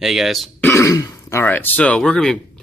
Hey guys. Alright, so we're going to be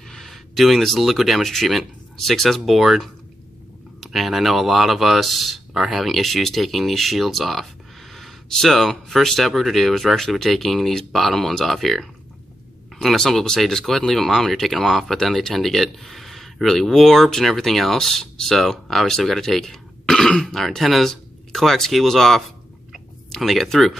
doing this liquid damage treatment, 6S board, and I know a lot of us are having issues taking these shields off. So, first step we're going to do is we're actually taking these bottom ones off here. I know some people say just go ahead and leave them on when you're taking them off, but then they tend to get really warped and everything else. So, obviously we've got to take our antennas, coax cables off when they get through.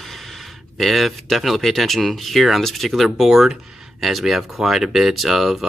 Definitely pay attention here on this particular board, as we have quite a bit of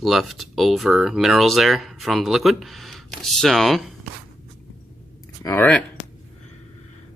leftover minerals there from the liquid. So, alright.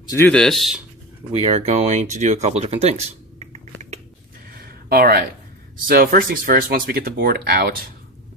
To do this, we are going to do a couple different things. Alright, so first things first, once we get the board out,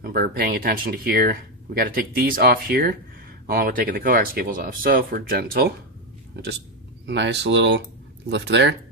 and we're paying attention to here, we got to take these off here, along with taking the coax cables off. So if we're gentle, just nice little lift there,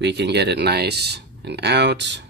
we can get it nice and out.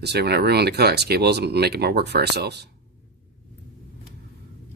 This way we're not ruining the coax cables and making more work for ourselves.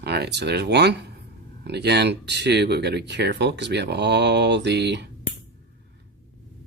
Alright, so there's one, and again two, but we've got to be careful because we have all the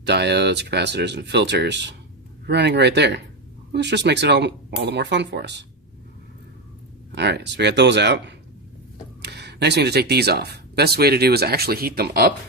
diodes, capacitors, and filters running right there, which just makes it all the more fun for us. Alright, so we got those out. Next we need to take these off. Best way to do is actually heat them up.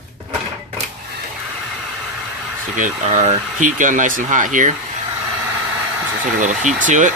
So get our heat gun nice and hot here. So take a little heat to it.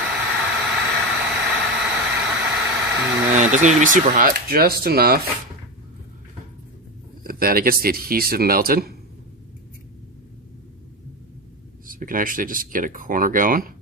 And it doesn't need to be super hot, just enough that it gets the adhesive melted. So we can actually just get a corner going.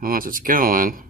And once it's going,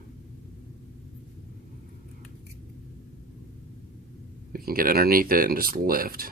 we can get underneath it and just lift.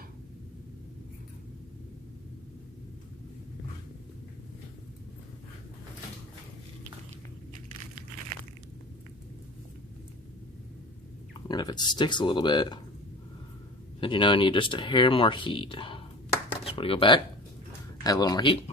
And if it sticks a little bit, then you know you need just a hair more heat. Just want to go back, add a little more heat.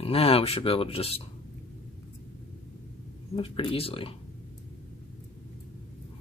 And now we should be able to just move pretty easily.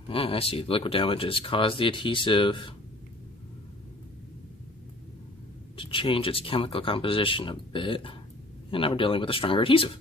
Yeah, I see the liquid damage has caused the adhesive to change its chemical composition a bit. And now we're dealing with a stronger adhesive.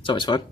It's always fun.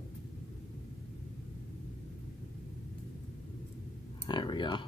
There we go.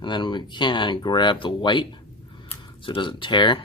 And then we can grab the white so it doesn't tear.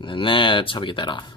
And then that's how we get that off.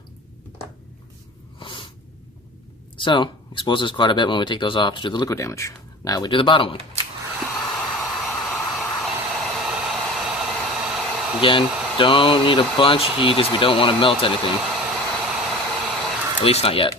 So, exposes quite a bit when we take those off to do the liquid damage. Now we do the bottom one. Again, don't need a bunch of heat as we don't want to melt anything. At least not yet.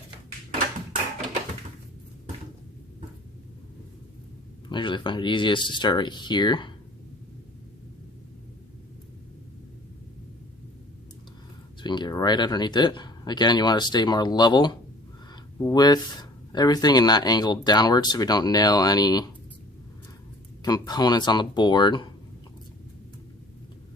I usually find it easiest to start right here. So we can get right underneath it. Again, you want to stay more level with everything and not angled downwards so we don't nail any components on the board.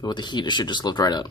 But with the heat, it should just lift right up.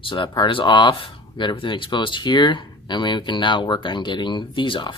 So that part is off. We got everything exposed here, and we can now work on getting these off.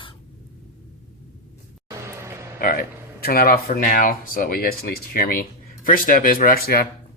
Alright, turn that off for now so that way you guys can at least hear me. First step is we're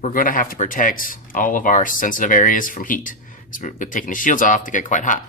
going to have to protect all of our sensitive areas from heat. Because we're taking the shields off, they get quite hot.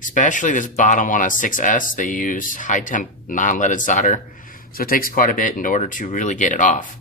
Especially this bottom one on 6S, they use high temp non-leaded solder. So it takes quite a bit in order to really get it off.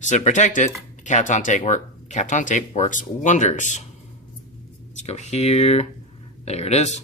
So to protect it, Kapton tape works wonders. Let's go here. There it is.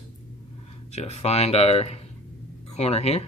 Just gotta find our corner here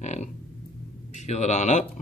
and peel it on up.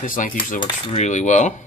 This length usually works really well.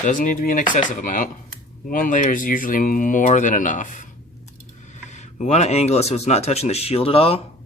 Doesn't need to be an excessive amount. One layer is usually more than enough. We want to angle it so it's not touching the shield at all,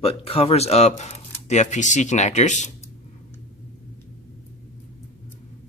but covers up the FPC connectors.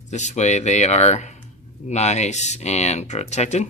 This way they are nice and protected.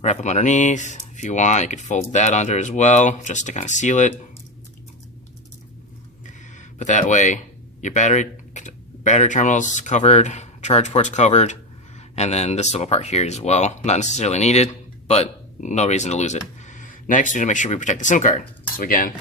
Wrap them underneath. If you want, you could fold that under as well, just to kind of seal it. but that way your battery terminal's covered, charge port's covered, and then this little part here as well. Not necessarily needed, but no reason to lose it. Next, we need to make sure we protect the SIM card. So again,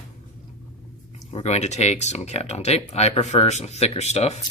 we're going to take some Kapton tape. I prefer some thicker stuff.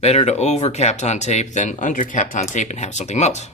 Better to over Kapton tape than under Kapton tape and have something melt,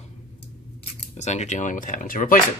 because then you're dealing with having to replace it.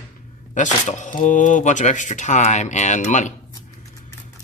That's just a whole bunch of extra time and money.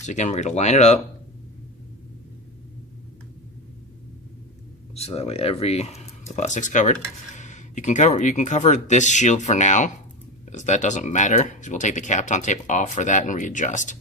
So again, we're going to line it up so that way the plastic's covered. You can cover this shield for now, because that doesn't matter, because we'll take the Kapton tape off for that and readjust.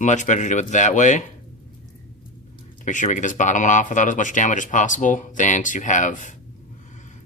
Much better to do it that way, to make sure we get this bottom one off without as much damage as possible, than to have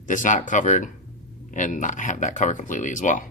this not covered and not have that covered completely as well.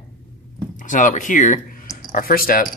So now that we're here, our first step,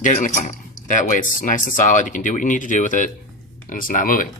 get it in the clamp. That way it's nice and solid, you can do what you need to do with it, and it's not moving.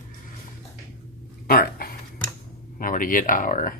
Alright, now we're going to get our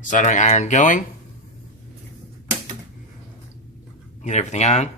soldering iron going. Get everything on.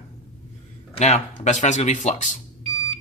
Now, our best friend's going to be flux.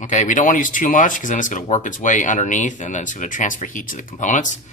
Okay, we don't want to use too much because then it's going to work its way underneath and then it's going to transfer heat to the components.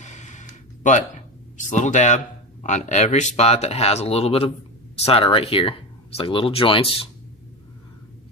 But just a little dab on every spot that has a little bit of solder right here. It's like little joints.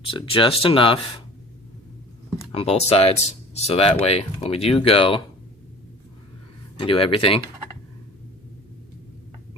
So just enough on both sides, so that way when we do go and do everything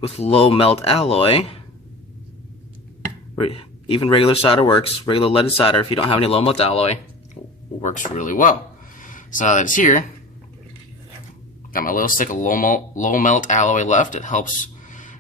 with low melt alloy, even regular solder works. Regular leaded solder, if you don't have any low melt alloy, works really well. So now that it's here, got my little stick of low melt alloy left. It helps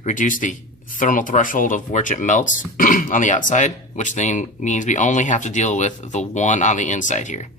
reduce the thermal threshold of which it melts on the outside, which then means we only have to deal with the one on the inside here.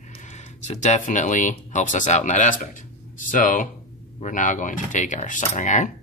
So it definitely helps us out in that aspect. So we're now going to take our soldering iron,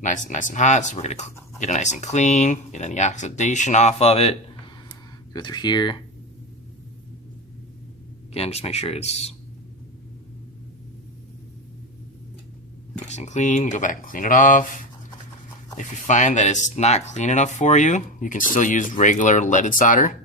nice and hot. So we're going to get it nice and clean, get any oxidation off of it. Go through here. Again, just make sure it's nice and clean. Go back and clean it off. If you find that it's not clean enough for you, you can still use regular leaded solder.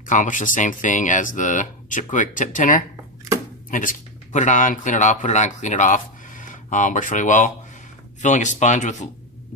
Accomplish the same thing as the Chip Quick tip tinner. And just put it on, clean it off, put it on, clean it off. Works really well. Filling a sponge with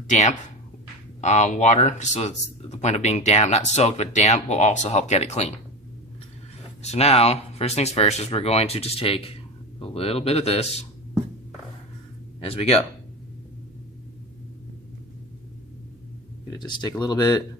damp water, just so it's the point of being damp, not soaked, but damp, will also help get it clean. So now, first things first is we're going to just take a little bit of this as we go. Get it to stick a little bit,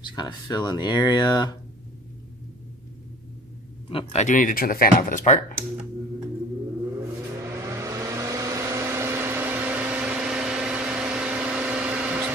just kind of fill in the area. Nope, I do need to turn the fan on for this part. There's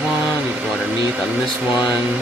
one, you can go underneath on this one.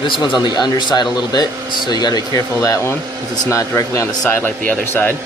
This one's on the underside a little bit, so you gotta be careful of that one, because it's not directly on the side like the other side.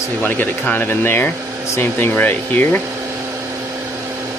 So you want to get it kind of in there. Same thing right here.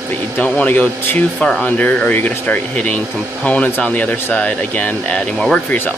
But you don't want to go too far under, or you're going to start hitting components on the other side, again, adding more work for yourself.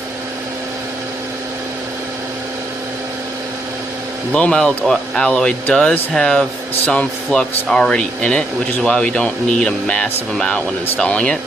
Low melt alloy does have some flux already in it, which is why we don't need a massive amount when installing it.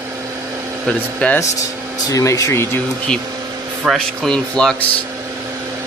But it's best to make sure you do keep fresh, clean flux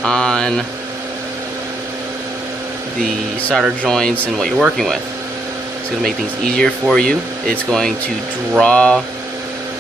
on the solder joints and what you're working with. It's going to make things easier for you. It's going to draw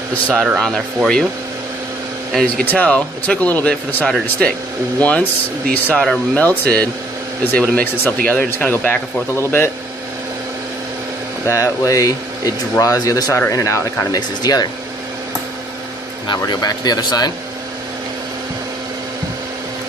the solder on there for you. And as you can tell, it took a little bit for the solder to stick. Once the solder melted, it was able to mix itself together. Just kind of go back and forth a little bit. That way, it draws the other solder in and out, and it kind of mixes together. Now we're going to go back to the other side.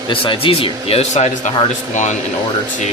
This side's easier. The other side is the hardest one in order to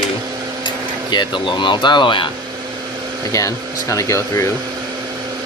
get the low melt alloy on. Again, just kind of go through,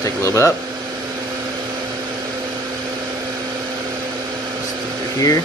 take a little bit up. Just through here.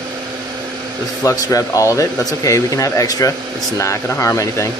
This flux grabbed all of it. That's okay. We can have extra. It's not going to harm anything,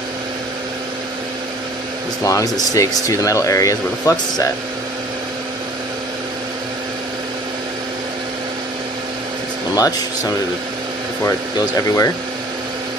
as long as it sticks to the metal areas where the flux is at. It's a little much, so before it goes everywhere.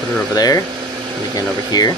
Put it over there, and again over here.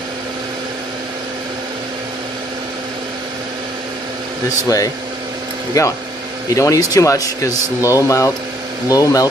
this way we're going. You don't want to use too much because low melt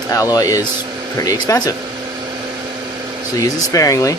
alloy is pretty expensive. So use it sparingly.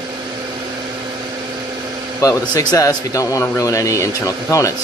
But with the 6S, we don't want to ruin any internal components.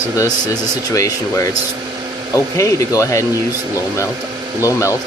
So this is a situation where it's okay to go ahead and use low melt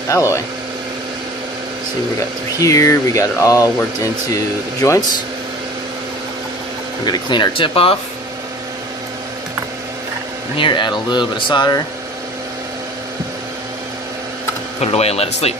alloy. See what we got through here. We got it all worked into the joints. We're going to clean our tip off. From here, add a little bit of solder. Put it away and let it sleep.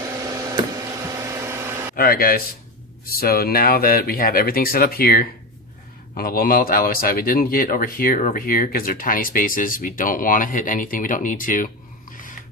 Alright guys, so now that we have everything set up here on the low melt alloy side, we didn't get over here or over here because they're tiny spaces. We don't want to hit anything we don't need to,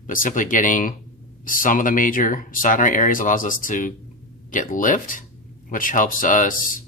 but simply getting some of the major soldering areas allows us to get lift, which helps us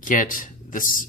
get this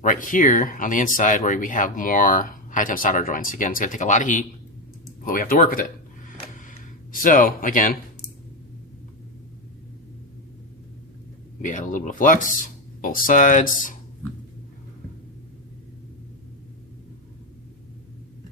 right here on the inside where we have more high temp solder joints. Again, it's going to take a lot of heat, but we have to work with it. So again, we add a little bit of flux, both sides.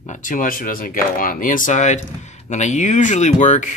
Not too much so it doesn't go on the inside. And then I usually work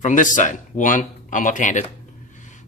from this side. 1, I'm left-handed.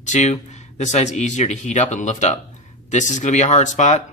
2, this side's easier to heat up and lift up. This is going to be a hard spot.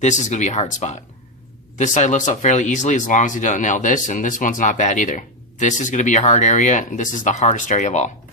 This is going to be a hard spot. This side lifts up fairly easily as long as you don't nail this, and this one's not bad either. This is going to be a hard area, and this is the hardest area of all.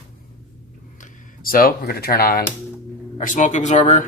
So we're going to turn on our smoke absorber.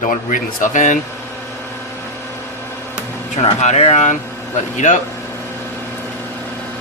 Don't want to be breathing the stuff in. Turn our hot air on. Let it heat up.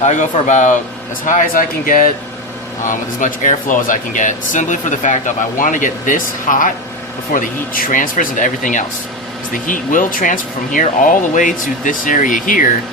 I go for about as high as I can get, with as much airflow as I can get, simply for the fact of I want to get this hot before the heat transfers into everything else. Because the heat will transfer from here all the way to this area here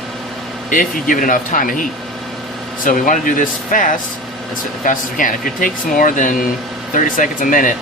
if you give it enough time and heat. So we want to do this fast as we can. If it takes more than 30 seconds a minute,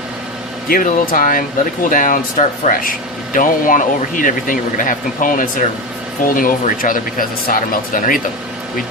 give it a little time, let it cool down, start fresh. You don't want to overheat everything. We're going to have components that are folding over each other because the solder melted underneath them. We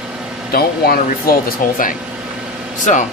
don't want to reflow this whole thing. So,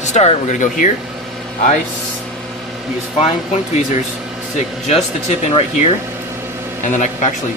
to start, we're going to go here. I use fine point tweezers, stick just the tip in right here, and then I can actually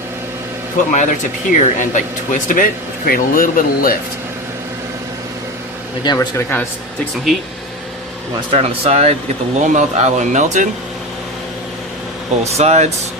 put my other tip here and like twist a bit to create a little bit of lift. Again, we're just going to kind of stick some heat. You want to start on the side to get the low melt alloy melted. Both sides.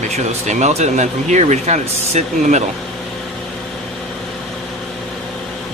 Make sure those stay melted, and then from here we just kind of sit in the middle.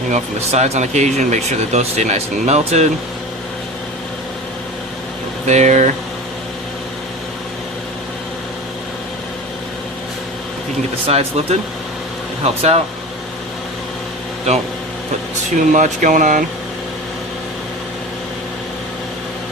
You go from the sides on occasion, make sure that those stay nice and melted. There. If you can get the sides lifted, it helps out. Don't put too much going on,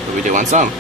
but we do want some.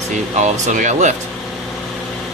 See, all of a sudden we got lift.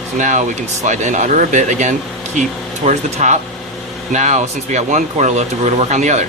So now we can slide in under a bit. Again, keep towards the top. Now, since we got one corner lifted, we're going to work on the other.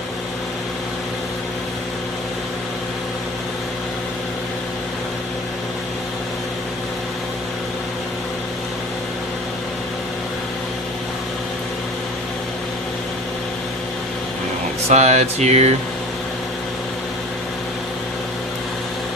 On the sides here.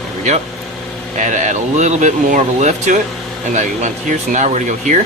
There we go. Add a little bit more of a lift to it, and I went here, so now we're going to go here,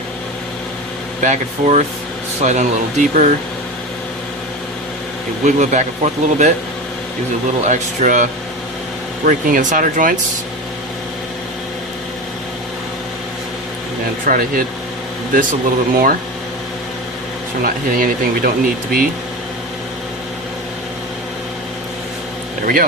back and forth, slide in a little deeper, and wiggle it back and forth a little bit, gives it a little extra breaking of the solder joints, and try to hit this a little bit more, so we're not hitting anything we don't need to be. There we go.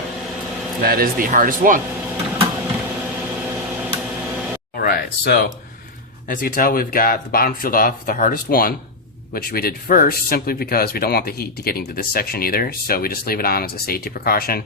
That is the hardest one. Alright, so as you can tell, we've got the bottom shield off, the hardest one, which we did first simply because we don't want the heat to get into this section either, so we just leave it on as a safety precaution.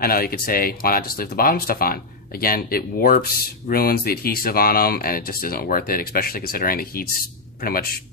I know you could say, why not just leave the bottom stuff on? Again, it warps, ruins the adhesive on them, and it just isn't worth it, especially considering the heat's pretty much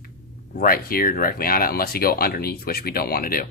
right here directly on it, unless you go underneath, which we don't want to do.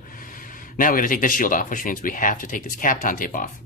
Now we're going to take this shield off, which means we have to take this Kapton tape off.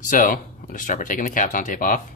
So, I'm going to start by taking the Kapton tape off.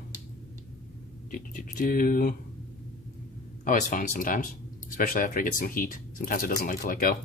Always fun sometimes, especially after I get some heat. Sometimes it doesn't like to let go.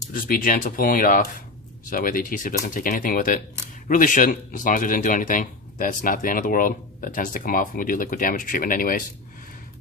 So just be gentle pulling it off, so that way the adhesive doesn't take anything with it. Really shouldn't, as long as it didn't do anything. That's not the end of the world. That tends to come off when we do liquid damage treatment anyways.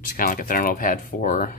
Just kind of like a thermal pad for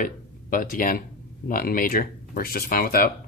it. But again, nothing major. Works just fine without.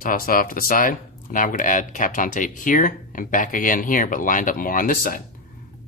Toss off to the side. Now we're going to add Kapton tape here and back again here, but lined up more on this side.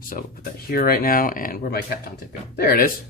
So put that here right now, and where'd my Kapton tape go? There it is.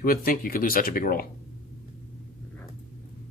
Who would think you could lose such a big roll?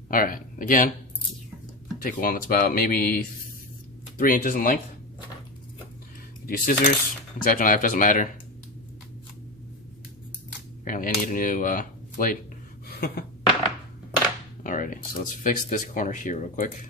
Alright, again, take one that's about maybe 3 inches in length. Do scissors, X-Acto knife, doesn't matter. Apparently I need a new blade. Alrighty, so let's fix this corner here real quick.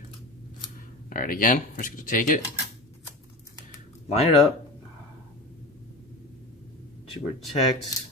Alright, again, we're just going to take it, line it up to protect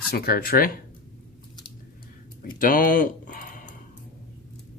SIM card tray. We don't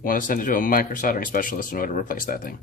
want to send it to a micro soldering specialist in order to replace that thing.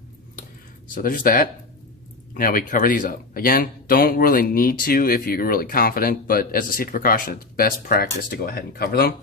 So there's that. Now we cover these up. Again, don't really need to if you're really confident, but as a safety precaution, it's best practice to go ahead and cover them.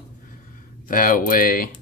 That way,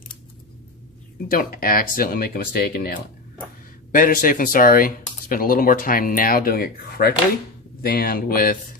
you don't accidentally make a mistake and nail it. Better safe than sorry. Spend a little more time now doing it correctly than with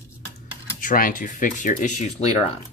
trying to fix your issues later on.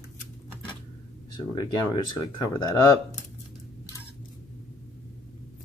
So we're just going to cover that up.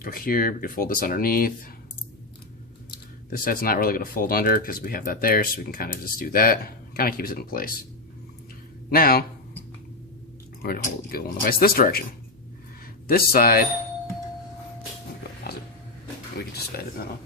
Go here, we can fold this underneath. This side's not really going to fold under because we have that there, so we can kind of just do that. Kind of keeps it in place. Now, we're going to hold the one device this direction. This side, we can just edit that off.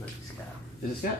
Is it Scott?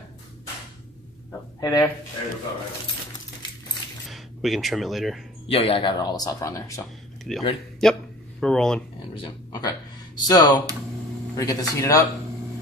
Oh, hey there. There we go. Right. We can trim it later. Yo, yeah, I got it all this out front there. So, Good deal. You ready? Yep, we're rolling. And resume. Okay, so we're gonna get this heated up.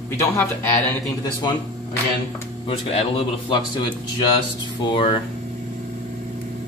We don't have to add anything to this one. Again, we're just gonna add a little bit of flux to it just for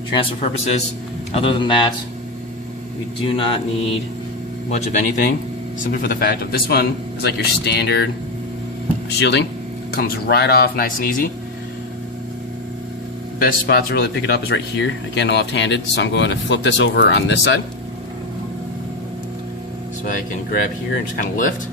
transfer purposes. Other than that, we do not need much of anything. Simply for the fact of this one is like your standard shielding. Comes right off nice and easy. Best spot to really pick it up is right here. Again, left-handed, so I'm going to flip this over on this side. So I can grab here and just kind of lift.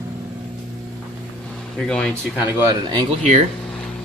You're going to kind of go at an angle here,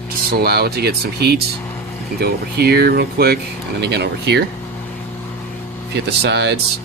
just allow it to get some heat. You can go over here real quick, and then again over here. If you hit the sides,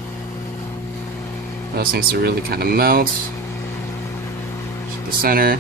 those things to really kind of melt. Just hit the center.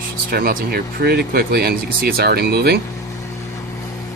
Should start melting here pretty quickly, and as you can see, it's already moving.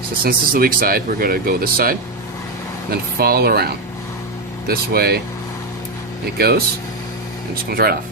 So since this is the weak side, we're going to go this side, then follow it around. This way it goes, and it just comes right off.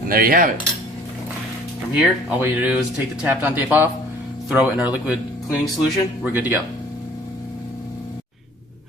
And there you have it. From here, all we need to do is take the Kapton tape off, throw it in our liquid cleaning solution, we're good to go.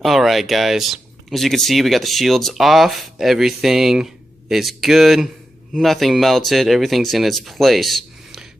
Alright guys, as you can see, we got the shields off, everything is good, nothing melted, everything's in its place.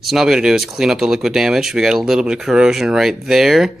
So now what we gotta do is clean up the liquid damage. We got a little bit of corrosion right there,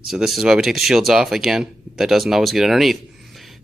so this is why we take the shields off. Again, that doesn't always get underneath.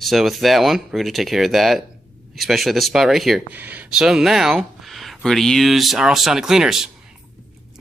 So with that one, we're gonna take care of that, especially this spot right here. So now, we're gonna use our Ultrasonic cleaners.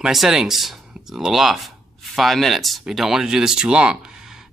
My settings, a little off, 5 minutes. We don't want to do this too long.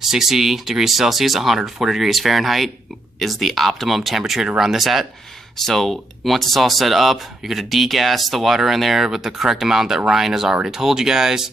60 degrees Celsius, 140 degrees Fahrenheit is the optimum temperature to run this at. So once it's all set up, you're going to degas the water in there with the correct amount that Ryan has already told you guys.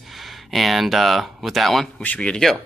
And with that one, we should be good to go.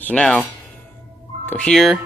So now, go here,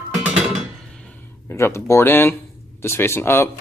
drop the board in, this facing up,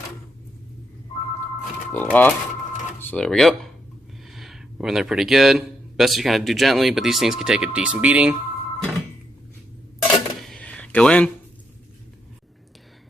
a little off, so there we go. We're in there pretty good. Best to kind of do gently, but these things can take a decent beating. Go in,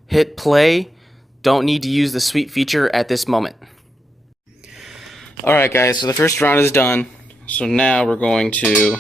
hit play. Don't need to use the sweep feature at this moment. Alright guys, so the first round is done. So now we're going to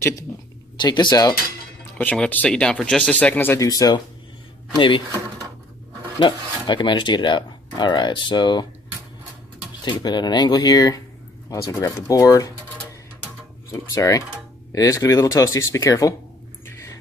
take this out, which I'm going to have to set you down for just a second as I do so. Maybe. No, I can manage to get it out. Alright, so take it, put it at an angle here. I was going to grab the board. Oops, sorry. It is going to be a little toasty, so be careful.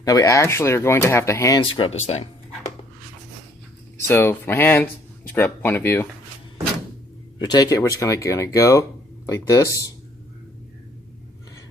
Now we actually are going to have to hand scrub this thing. So for my hand, let's grab point of view. To take it, we're just gonna go like this,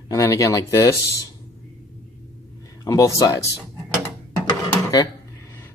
and then again like this on both sides. Okay.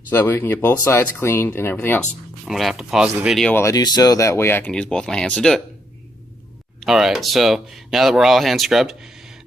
so that way we can get both sides cleaned and everything else. I'm going to have to pause the video while I do so, that way I can use both my hands to do it. Alright, so now that we're all hand scrubbed,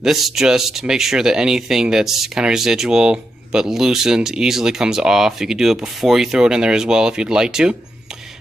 this just makes sure that anything that's kind of residual but loosened easily comes off. You could do it before you throw it in there as well if you'd like to,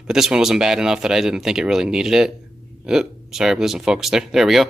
but this one wasn't bad enough that I didn't think it really needed it. Oop, sorry, I'm losing focus there. There we go.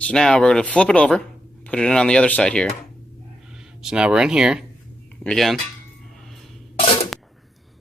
So now we're going to flip it over, put it in on the other side here. So now we're in here again.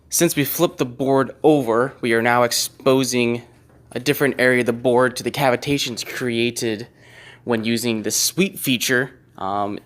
Since we flipped the board over, we are now exposing a different area of the board to the cavitations created when using the sweep feature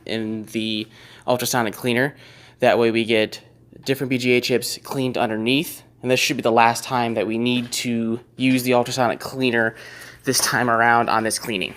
in the ultrasonic cleaner. That way we get different BGA chips cleaned underneath, and this should be the last time that we need to use the ultrasonic cleaner this time around on this cleaning.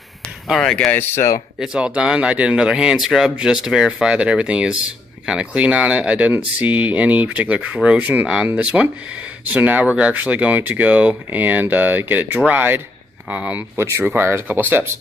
Alright guys, so it's all done. I did another hand scrub just to verify that everything is kind of clean on it. I didn't see any particular corrosion on this one. So now we're actually going to go and get it dried, which requires a couple of steps.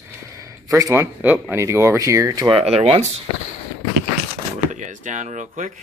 First one, I need to go over here to our other ones. I'm going to put you guys down real quick.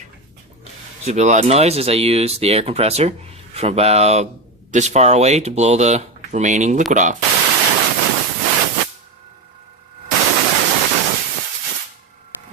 There's going to be a lot of noise as I use the air compressor from about this far away to blow the remaining liquid off.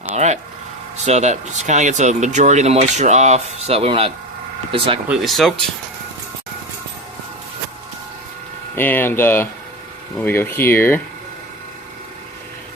Alright, so that just kind of gets a majority of the moisture off, so that way it's not completely soaked. And when we go here,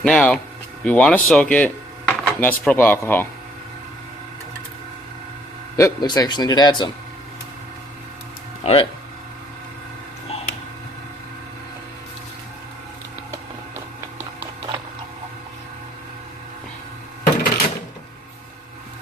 now we want to soak it, and that's propyl alcohol. Oop, looks like I actually need to add some. Alright.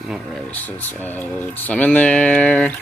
Alright, so let's add some in there.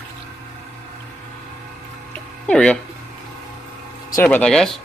There we go. Sorry about that, guys.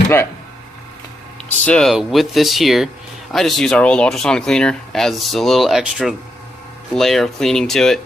Alright. So, with this here, I just use our old ultrasonic cleaner as a little extra layer of cleaning to it.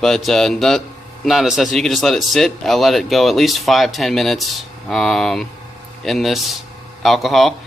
But not a necessity. You can just let it sit. I'll let it go at least 5-10 minutes in this alcohol.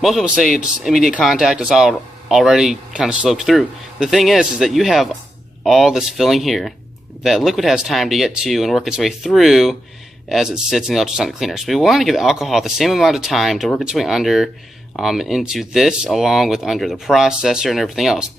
Most people say just immediate contact is already kind of soaked through. The thing is that you have all this filling here that liquid has time to get to and work its way through as it sits in the ultrasonic cleaner. So we want to give alcohol the same amount of time to work its way under into this, along with under the processor and everything else.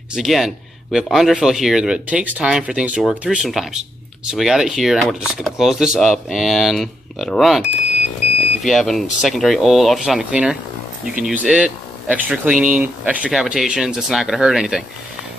Because again, we have underfill here that it takes time for things to work through sometimes. So we got it here, and I'm just going to close this up and let it run. If you have a secondary old ultrasonic cleaner, you can use it, extra cleaning, extra cavitations, it's not going to hurt anything.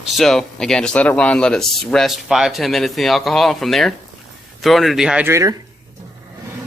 So, again, just let it run, let it rest 5-10 minutes in the alcohol, and from there, throw it in a dehydrator,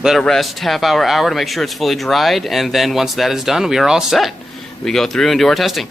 let it rest half hour to make sure it's fully dried, and then once that is done, we are all set. We go through and do our testing.